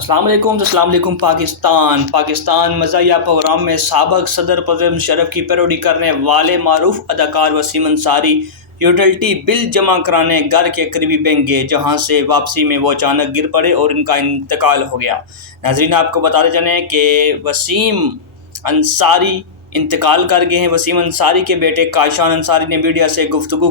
السلام علیکم پاکستان مزاحیہ پروگرام میں سابق صدر پرویز مشرف کی پیروڈی کرنے والے معروف اداکار وسیم انصاری یوٹیلٹی بل جمع کرانے گھر کے قریبی بینک گئے، جہاں سے واپسی میں وہ اچانک گر پڑے اور ان کا انتقال ہو گیا۔ ناظرین، آپ کو بتاتے چلیں کہ وسیم انصاری انتقال کر گئے ہیں۔ وسیم انصاری کے بیٹے کاشان انصاری نے میڈیا سے گفتگو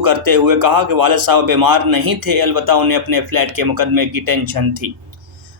کرتے ہوئے کہا کہ والد صاحب بیمار نہیں تھے، البتہ انہیں اپنے فلیٹ کے مقدمے کی ٹینشن تھی۔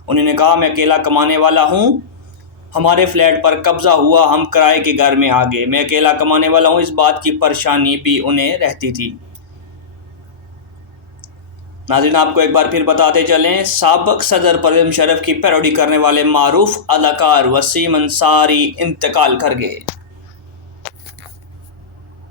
انہوں نے کہا، میں اکیلا کمانے والا ہوں، ہمارے فلیٹ پر قبضہ ہوا، ہم کرائے کے گھر میں آ گئے، میں اکیلا کمانے والا ہوں، اس بات کی پریشانی بھی انہیں رہتی تھی۔ ناظرین، آپ کو ایک بار پھر بتاتے چلیں، سابق صدر پرویز مشرف کی پیروڈی کرنے والے معروف اداکار وسیم انصاری انتقال کر گئے۔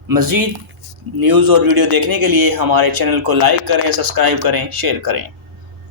مزید نیوز اور ویڈیو دیکھنے کے لیے ہمارے چینل کو لائک کریں، سبسکرائب کریں، شیئر کریں۔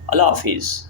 اللہ حافظ۔